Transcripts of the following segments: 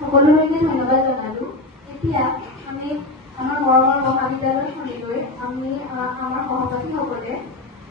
সকলোকে ধন্যবাদ জনালো। এতিয়া আমি আমাৰ মৰমৰ মহাবিদ্যালয়খনিলৈ আমি আমাৰ সহপাঠীসকলে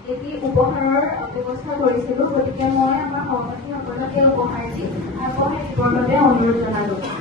এটি উপহাৰৰ ব্যৱস্থা কৰিছিলোঁ। গতিকে মই আমাৰ সহপাঠীসকলক এই উপহাৰ দি আগবঢ়াই দিবৰ বাবে অনুৰোধ জনালোঁ।